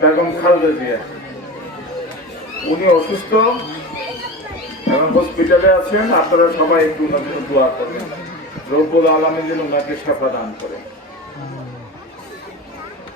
বেগম খালেদা জিয়া। উনি অসুস্থ এবং হসপিটালে আছেন। আপনারা সবাই একটু ওনার জন্য দোয়া করবেন, রব্বুল আলামিন যেন ওনাকে সেবা দান করে।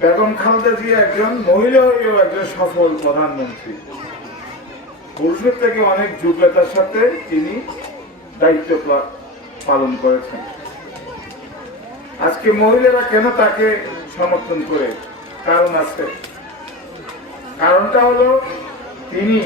বেগম খালেদা জিয়া একজন মহিলা হয়েও একজন সফল প্রধানমন্ত্রী। পুরুষের থেকে অনেক যোগ্যতার সাথে তিনি দায়িত্ব পালন করেছেন। আজকে মহিলারা কেন তাকে সমর্থন করে? কারণ আছে। কারণটা হলো তিনি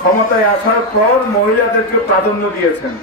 ক্ষমতায় আসার পর মহিলাদেরকে প্রাধান্য দিয়েছেন।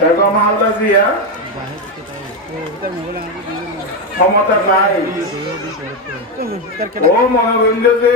বেগম খালেদা জিয়া ক্ষমতা নাই, ও মনে করিল যে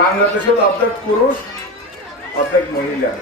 বাংলাদেশের অর্ধেক পুরুষ অর্ধেক মহিলা,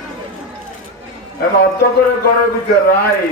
অর্ধেকের ঘরের ভিতরে রায়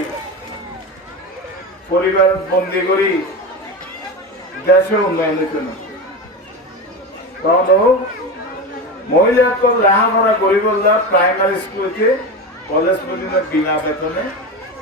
পরিবার বন্দি করি দেশের উন্নয়নের জন্য। তখন মহিলা লেখাপড়া গরিবল্লা প্রাইমারি স্কুলকে কলেজ পর্যন্ত বিনা বেতনে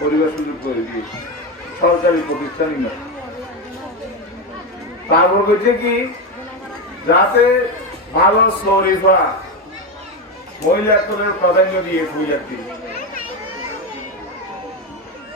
পরিবার সুযোগ করে দিয়েছে, সরকারি প্রতিষ্ঠানই নয়। তারপর হচ্ছে কি, যাতে ভালো শরীফা মহিলা প্রাধান্য দিয়ে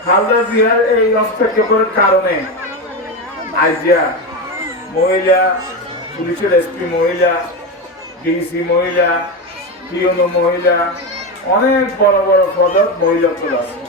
খালেদা জিয়ার এই হস্তক্ষেপের কারণে আইজিয়া মহিলা, পুলিশের এসপি মহিলা, ডিসি মহিলা, পিওনো মহিলা, অনেক বড় বড় পদক মহিলা পদ আছে,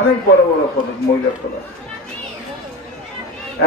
অনেক বড় বড় পদক মহিলা পদ আছে।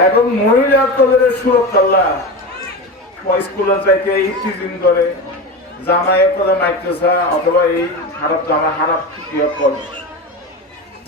এবং মহিলা পদের সুরক্ষা স্কুলের থেকে ইফতিজিং করে, জামাই করে মাইতেছা অথবা এই খারাপ জামা খারাপ করে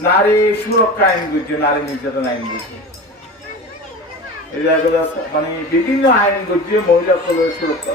নারী সুরক্ষা আইন বুঝছে, নারী নির্যাতন আইন বুঝছে, এই জায়গায় মানে বিভিন্ন আইন বুঝছে মহিলা পদের সুরক্ষা,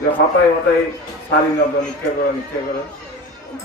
যে হঠাৎ হঠাৎ শাড়ি নব নিক্ষে করে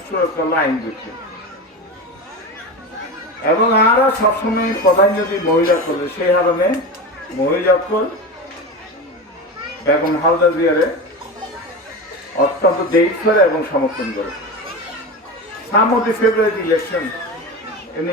সুরক্ষা আইন বুঝছে। এবং আরা সবসময় প্রধান যদি মহিলা করলে, সেই কারণে মহিলা বেগম খালেদা জিয়ারে অত্যন্ত দেশ করে এবং সমর্থন করে। সামনে ফেব্রুয়ারি ইলেকশন,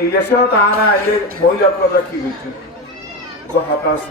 ইলেকশন তারা আইলে মহিলা প্রজা কি হচ্ছে হতাশ।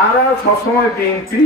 আর সবসময় বিএনপি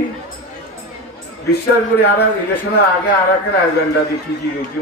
বিশ্বাস করি, আর ইলেকশনের আগে আর একটা এজেন্ডা দিয়ে কি হচ্ছে।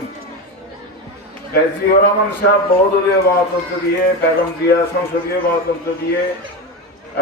জিয়াউর রহমান সাহেব বহুদলীয় গণতন্ত্র দিয়ে, বেগম জিয়া সংসদীয় গণতন্ত্র দিয়ে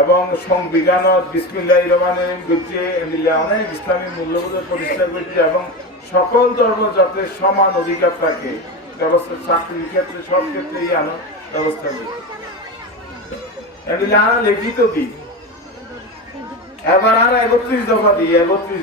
এবং সংবিধান বিসমিল্লাহির রহমানির রহিম করছে, অনেক ইসলামী মূল্যবোধের প্রতিষ্ঠা করছে এবং সকল ধর্ম যাতে সমান অধিকার থাকে ব্যবস্থা, চাকরির ক্ষেত্রে সব ক্ষেত্রেই আনার ব্যবস্থা করছে। আর লিখিত দিই এবার আর ৩১ দফা দিই, ৩১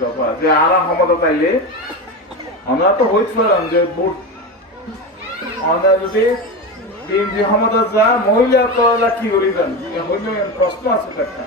দফা যে আর ক্ষমতা পাইলে আমরা তো হইতে পারলাম যে ভোট আমরা যদি বিএনপি ক্ষমতা যা মহিলা করা কি করি দেন প্রশ্ন আছে একটা।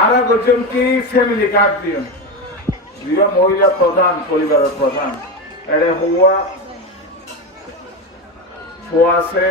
আর বলছেন কি ফ্যামিলি কার্ড দিন, মহিলা প্রধান, পরিবারের প্রধান, এটা হওয়া আছে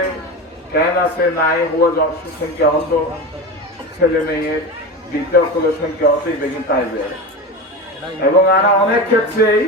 কেন আছে নাই হওয়া জনসংখ্যা হতো, ছেলে মেয়ের বৃদ্ধকলের সংখ্যা হতেই দেখেন তাই বেড়ে। এবং আর অনেক ক্ষেত্রেই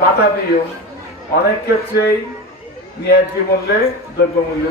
পাতা দিও, অনেক ক্ষেত্রেই ন্যায্য মূল্যে দ্রব্য মূল্য